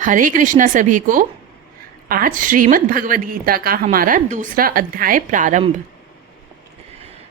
हरे कृष्णा सभी को। आज श्रीमद् भगवद गीता का हमारा दूसरा अध्याय प्रारंभ।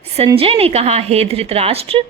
संजय ने कहा, हे धृतराष्ट्र।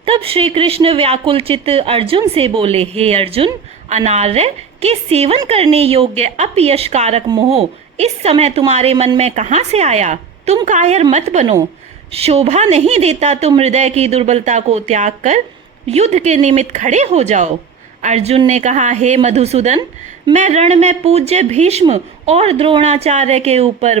तब श्री कृष्ण व्याकुल चित्त अर्जुन से बोले, हे अर्जुन, अनार्य के सेवन करने योग्य अपयशकारक मोह इस समय तुम्हारे मन में कहाँ से आया? तुम कायर मत बनो। शोभा नहीं देता तुम हृदय की दुर्बलता को त्याग कर युद्ध के निमित्त खड़े हो जाओ। अर्जुन ने कहा, हे मधुसूदन, मैं रण में पूज्य भीष्म और द्रोणाचार्य के ऊपर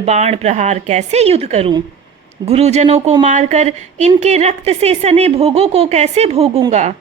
बाण प्रहार कैसे युद्ध करूं? गुरुजनों को मारकर इनके रक्त से सने भोगों को कैसे भोगूंगा?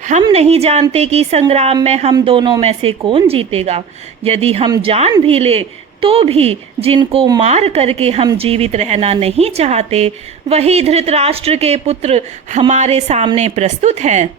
हम नहीं जानते कि संग्राम में हम दोनों में से कौन जीतेगा। यदि हम जान भी ले तो भी जिनको मार करके हम जीवित रहना नहीं चाहते, वही धृतराष्ट्र के पुत्र हमारे सामने प्रस्तुत हैं।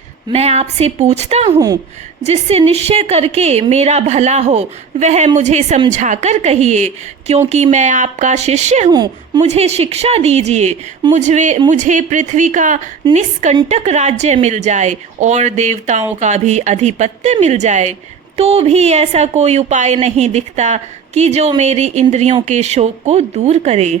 मैं आपसे पूछता हूँ, जिससे निश्चय करके मेरा भला हो वह मुझे समझाकर कहिए, क्योंकि मैं आपका शिष्य हूँ। मुझे शिक्षा दीजिए। मुझे पृथ्वी का निष्कंटक राज्य मिल जाए और देवताओं का भी अधिपत्य मिल जाए, तो भी ऐसा कोई उपाय नहीं दिखता कि जो मेरी इंद्रियों के शोक को दूर करे।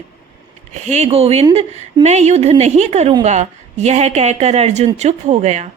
हे गोविंद, मैं युद्ध नहीं करूँगा। यह कहकर अर्जुन चुप हो गया।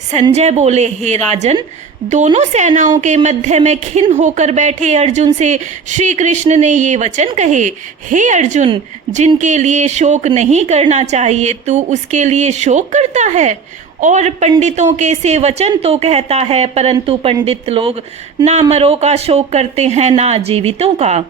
संजय बोले, हे राजन, दोनों सेनाओं के मध्य में खिन्न होकर बैठे अर्जुन से श्री कृष्ण ने ये वचन कहे, हे अर्जुन, जिनके लिए शोक नहीं करना चाहिए तू उसके लिए शोक करता है। और पंडितों के से वचन तो कहता है, परंतु पंडित लोग ना मरों का शोक करते हैं ना जीवितों का।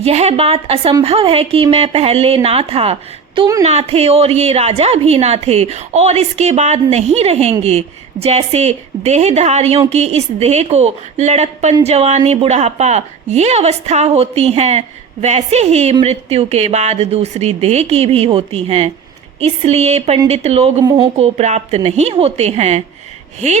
यह बात असंभव है कि मैं पहले ना था, तुम ना थे और ये राजा भी ना थे और इसके बाद नहीं रहेंगे। जैसे देहधारियों की इस देह को लड़कपन, जवानी, बुढ़ापा ये अवस्था होती हैं, वैसे ही मृत्यु के बाद दूसरी देह की भी होती हैं। इसलिए पंडित लोग मोह को प्राप्त नहीं होते हैं। हे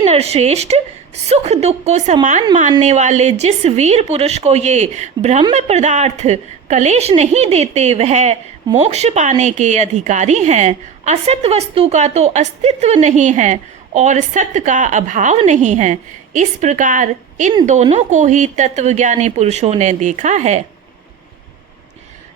नरश्रेष्ठ, सुख दुख को समान मानने वाले जिस वीर पुरुष को ये ब्रह्म पदार्थ कलेश नहीं देते, वह मोक्ष पाने के अधिकारी हैं। असत वस्तु का तो अस्तित्व नहीं है और सत्य का अभाव नहीं है। इस प्रकार इन दोनों को ही तत्वज्ञानी पुरुषों ने देखा है।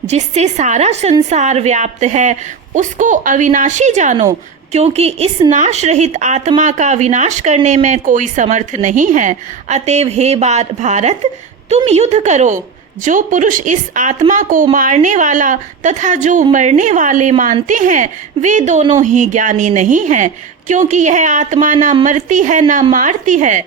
जिससे सारा संसार व्याप्त है उसको अविनाशी जानो, क्योंकि इस नाश रहित आत्मा का विनाश करने में कोई समर्थ नहीं है। अतएव हे भारत, तुम युद्ध करो। जो पुरुष इस आत्मा को मारने वाला तथा जो मरने वाले मानते हैं, वे दोनों ही ज्ञानी नहीं हैं, क्योंकि यह आत्मा ना मरती है ना मारती है।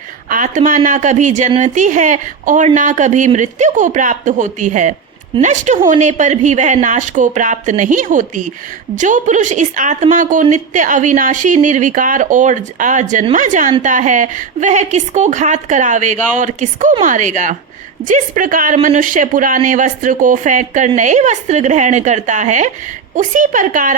आत्मा ना कभी जन्मती है और ना कभी मृत्यु को प्राप्त होती है। नष्ट होने पर भी वह नाश को प्राप्त नहीं होती। जो पुरुष इस आत्मा को नित्य, अविनाशी, निर्विकार और अजन्मा जानता है, वह किसको घात करावेगा और किसको मारेगा। जिस प्रकार मनुष्य पुराने वस्त्र को फेंक कर नए वस्त्र ग्रहण करता है, उसी प्रकार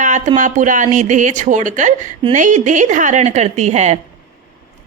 आत्मा पुरानी देह छोड़कर नई देह धारण करती है।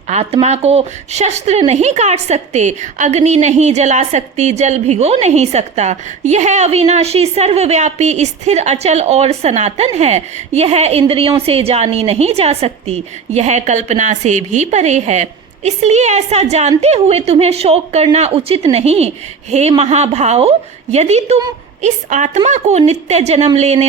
आत्मा को शस्त्र नहीं काट सकते, अग्नि नहीं जला सकती, जल भिगो नहीं सकता। यह अविनाशी, सर्वव्यापी, स्थिर, अचल और सनातन है। यह इंद्रियों से जानी नहीं जा सकती। यह कल्पना से भी परे है। इसलिए ऐसा जानते हुए तुम्हें शोक करना उचित नहीं। हे महाभाव, यदि तुम इस आत्मा को नित्य जन्म लेने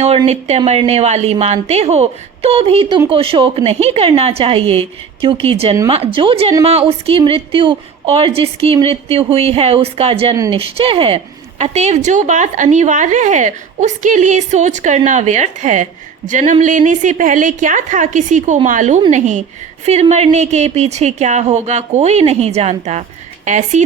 और नित्य मरने वाली मानते हो, तो भी तुमको शोक नहीं करना चाहिए, क्योंकि जो जन्मा उसकी मृत्यु और जिसकी मृत्यु हुई है उसका जन्म निश्चय है। अतएव जो बात अनिवार्य है उसके लिए सोच करना व्यर्थ है। जन्म लेने से पहले क्या था किसी को मालूम नहीं, फिर मरने के पीछे क्या होगा कोई नहीं जानता। ऐसी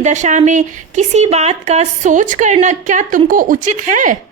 दशा में किसी बात का सोच करना क्या तुमको उचित है?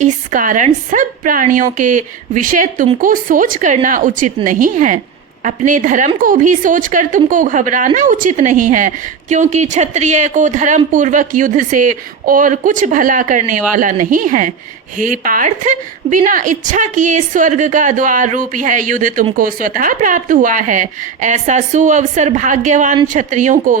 इस कारण सब प्राणियों के विषय तुमको सोच करना उचित नहीं है। अपने धर्म को भी सोचकर तुमको घबराना उचित नहीं है, क्योंकि क्षत्रिय को धर्म पूर्वक युद्ध से और कुछ भला करने वाला नहीं है। हे पार्थ, बिना इच्छा किए स्वर्ग का द्वार रूप यह युद्ध तुमको स्वतः प्राप्त हुआ है। ऐसा सुअवसर भाग्यवान क्षत्रियों को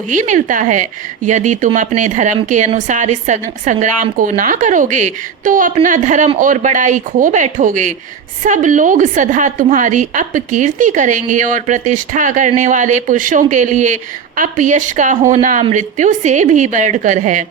ही मिलता है। यदि तुम अपने धर्म के अनुसार इस संग्राम को ना करोगे तो अपना धर्म और बड़ाई खो बैठोगे। सब लोग सदा तुम्हारी अपकीर्ति करेंगे और प्रतिष्ठा करने वाले पुरुषों के लिए अपयश का होना मृत्यु से भी बढ़कर है।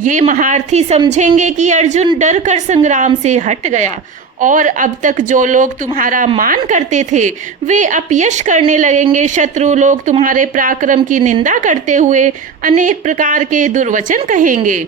ये महारथी समझेंगे कि अर्जुन डर कर संग्राम से हट गया और अब तक जो लोग तुम्हारा मान करते थे वे अपयश करने लगेंगे। शत्रु लोग तुम्हारे पराक्रम की निंदा करते हुए अनेक प्रकार के दुर्वचन कहेंगे।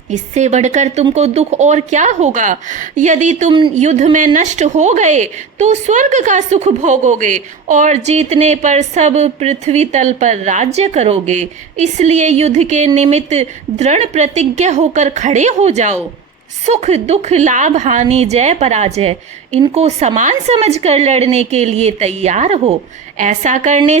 इससे बढ़कर तुमको दुख और क्या होगा। यदि तुम युद्ध में नष्ट हो गए तो स्वर्ग का सुख भोगोगे और जीतने पर सब पृथ्वी तल पर राज्य करोगे। इसलिए युद्ध के निमित्त दृढ़ प्रतिज्ञ होकर खड़े हो जाओ। सुख दुख लाभ हानि जय पराजय इनको समान समझकर लड़ने के लिए तैयार हो। ऐसा करने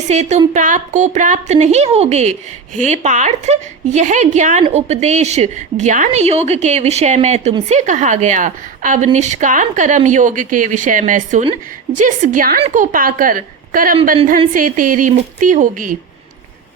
से तुम प्राप्त नहीं होगे। हे पार्थ, यह ज्ञान उपदेश ज्ञान योग के विषय में तुमसे कहा गया। अब निष्काम कर्म योग के विषय में सुन, जिस ज्ञान को पाकर कर्म बंधन से तेरी मुक्ति होगी।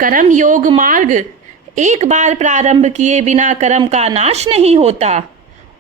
कर्म योग मार्ग एक बार प्रारंभ किए बिना कर्म का नाश नहीं होता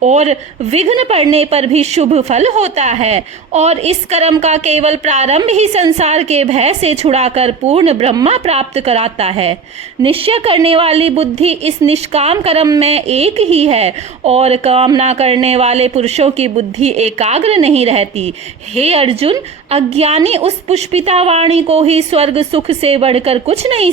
और विघ्न पड़ने पर भी शुभ फल होता है। और इस कर्म का केवल प्रारंभ ही संसार के भय से छुड़ाकर पूर्ण ब्रह्मा प्राप्त कराता है। निश्चय करने वाली बुद्धि इस निष्काम कर्म में एक ही है और कामना करने वाले पुरुषों की बुद्धि एकाग्र नहीं रहती। हे अर्जुन, अज्ञानी उस पुष्पिता वाणी को ही स्वर्ग सुख से बढ़कर कुछ नहीं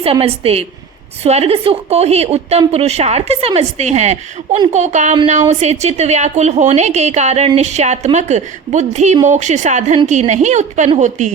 समझते। स्वर्ग सुख को ही उत्तम पुरुषार्थ समझते हैं। उनको कामनाओं से चित्त व्याकुल होने के कारण निश्चयात्मक बुद्धि मोक्ष साधन की नहीं उत्पन्न होती,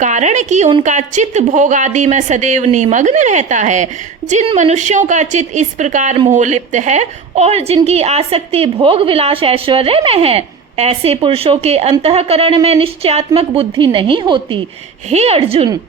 कारण कि उनका चित्त भोग आदि में सदैव निमग्न रहता है। जिन मनुष्यों का चित्त इस प्रकार मोहलिप्त है और जिनकी आसक्ति भोग विलास ऐश्वर्य में है, ऐसे पुरुषों के अंतःकरण में निश्चयात्मक बुद्धि नहीं होती। हे अर्जुन,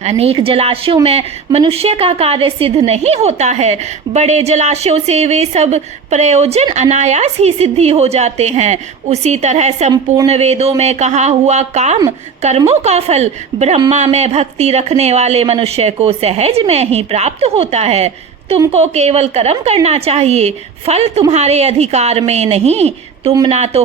अनेक जलाशयों में मनुष्य का कार्य सिद्ध नहीं होता है। बड़े जलाशयों से वे सब प्रयोजन अनायास ही सिद्धि हो जाते हैं। उसी तरह संपूर्ण वेदों में कहा हुआ काम कर्मों का फल ब्रह्मा में भक्ति रखने वाले मनुष्य को सहज में ही प्राप्त होता है। तुमको केवल कर्म करना चाहिए, फल तुम्हारे अधिकार में नहीं। तुम ना तो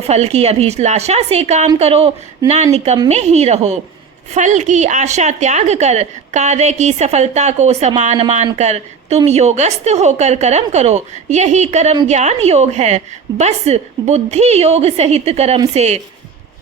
फल की अभिलाषा से काम करो, ना निकम्मे ही रहो। फल की आशा त्याग कर कार्य की सफलता को समान मानकर तुम योगस्थ होकर कर्म करो। यही कर्म ज्ञान योग है। बस बुद्धि योग सहित कर्म से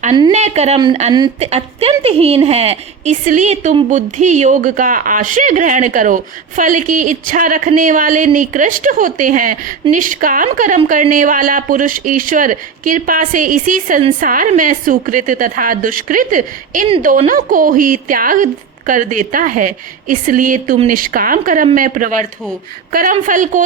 अन्य कर्म अत्यंत हीन है। इसलिए तुम बुद्धि योग का आश्रय ग्रहण करो। फल की इच्छा रखने वाले निकृष्ट होते हैं। निष्काम कर्म करने वाला पुरुष ईश्वर कृपा से इसी संसार में सुकृत तथा दुष्कृत इन दोनों को ही त्याग कर देता है। इसलिए तुम निष्काम कर्म में प्रवृत्त हो। कर्म फल को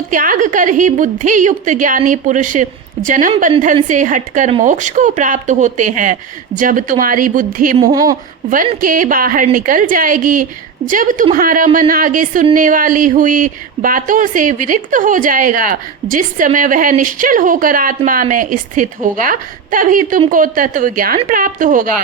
त्याग कर ही बुद्धि युक्त ज्ञानी पुरुष जन्म बंधन से हटकर मोक्ष को प्राप्त होते हैं। जब तुम्हारी बुद्धि मोह वन के बाहर निकल जाएगी, जब तुम्हारा मन आगे सुनने वाली हुई बातों से विरक्त हो जाएगा, जिस समय वह निश्चल होकर आत्मा में स्थित होगा, तभी तुमको तत्व ज्ञान प्राप्त होगा।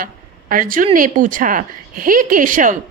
अर्जुन ने पूछा, हे केशव,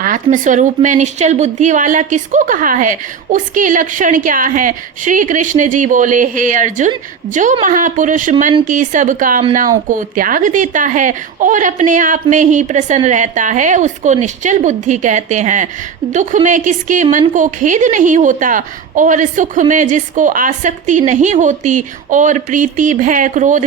आत्मस्वरूप में निश्चल बुद्धि वाला किसको कहा है? उसके लक्षण क्या हैं? श्री कृष्ण जी बोले, हे अर्जुन, जो महापुरुष मन की सब कामनाओं को त्याग देता है और अपने आप में ही प्रसन्न रहता है, उसको निश्चल बुद्धि कहते हैं। दुख में किसके मन को खेद नहीं होता और सुख में जिसको आसक्ति नहीं होती और प्रीति भय क्रोध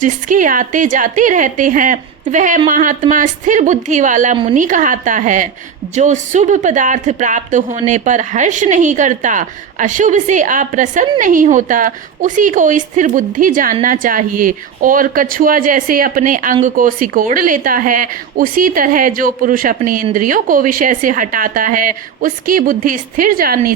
जिसके आते जाते रहते हैं, वह महात्मा स्थिर बुद्धि वाला मुनि कहाता है। जो शुभ पदार्थ प्राप्त होने पर हर्ष नहीं करता, अशुभ से अप्रसन्न नहीं होता, उसी को स्थिर बुद्धि जानना चाहिए। और कछुआ जैसे अपने अंग को सिकोड़ लेता है, उसी तरह जो पुरुष अपनी इंद्रियों को विषय से हटाता है, उसकी बुद्धि स्थिर जाननी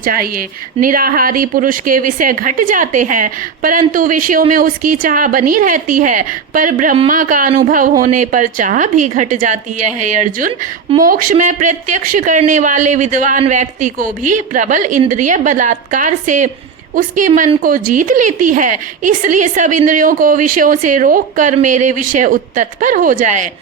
चाहिए। निराहारी पुरुष के विषय घट जाते हैं, परंतु विषयों में उसकी चाह बनी रहती है। पर ब्रह्मा का अनुभव होने पर चाह भी घट जाती है। हे अर्जुन, मोक्ष में प्रत्यक्ष करने वाले विद्वान व्यक्ति को भी प्रबल इंद्रिय बलात्कार से उसके मन को जीत लेती है। इसलिए सब इंद्रियों को विषयों से रोक कर मेरे विषय तत्पर हो जाए।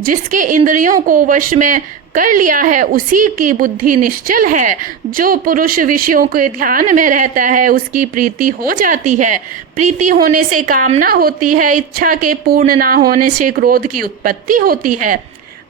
जिसके इंद्रियों को वश में कर लिया है उसी की बुद्धि निश्चल है। जो पुरुष विषयों के ध्यान में रहता है उसकी प्रीति हो जाती है। प्रीति होने से कामना होती है। इच्छा के पूर्ण ना होने से क्रोध की उत्पत्ति होती है।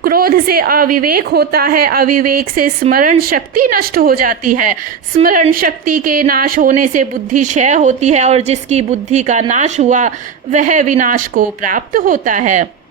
क्रोध से अविवेक होता है। अविवेक से स्मरण शक्ति नष्ट हो जाती है। स्मरण शक्ति के नाश होने से बुद्धि क्षय होती है और जिसकी बुद्धि का नाश हुआ वह विनाश को प्राप्त होता है।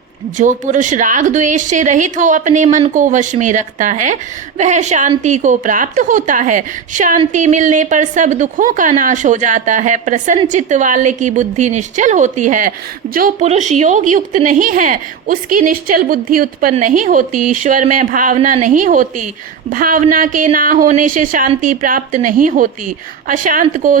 जो पुरुष राग द्वेष से रहित हो अपने मन को वश में रखता है वह शांति को प्राप्त होता है। शांति मिलने पर सब दुखों का नाश हो जाता है। प्रसन्न चित्त वाले की बुद्धि निश्चल होती है। जो पुरुष योग युक्त नहीं है उसकी निश्चल बुद्धि उत्पन्न नहीं होती। ईश्वर में भावना नहीं होती। भावना के ना होने से शांति प्राप्त नहीं होती। अशांत को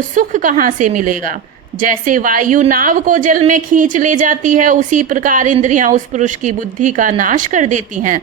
सुख कहाँ से मिलेगा। जैसे वायु नाव को जल में खींच ले जाती है उसी प्रकार इंद्रियां उस पुरुष की बुद्धि का नाश कर देती हैं।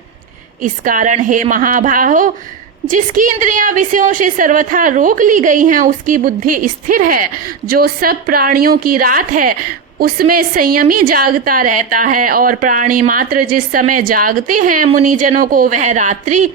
इस कारण हे महाबाहो, जिसकी इंद्रियां विषयों से सर्वथा रोक ली गई हैं उसकी बुद्धि स्थिर है। जो सब प्राणियों की रात है उसमें संयमी जागता रहता है और प्राणी मात्र जिस समय जागते हैं मुनिजनों को वह रात्रि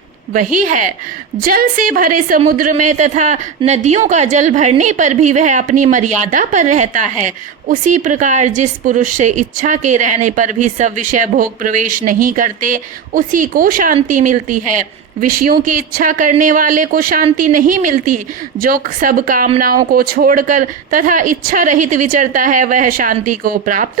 वही है। जल से भरे समुद्र में तथा नदियों का जल भरने पर भी वह अपनी मर्यादा पर रहता है। उसी प्रकार जिस पुरुष से इच्छा के रहने पर भी सब विषय भोग प्रवेश नहीं करते उसी को शांति मिलती है। विषयों की इच्छा करने वाले को शांति नहीं मिलती। जो सब कामनाओं को छोड़कर तथा इच्छा रहित विचरता है वह शांति को प्राप्त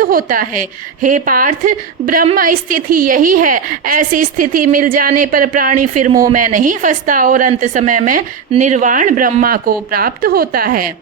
होता है। हे पार्थ, ब्रह्म स्थिति यही है। ऐसी स्थिति मिल जाने पर प्राणी फिर मोह में नहीं फंसता और अंत समय में निर्वाण ब्रह्मा को प्राप्त होता है।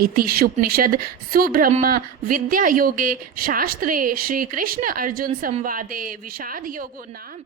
इति शुपनिषद सुब्रह्म विद्या योगे शास्त्रे श्री कृष्ण अर्जुन संवादे विषाद योगो नाम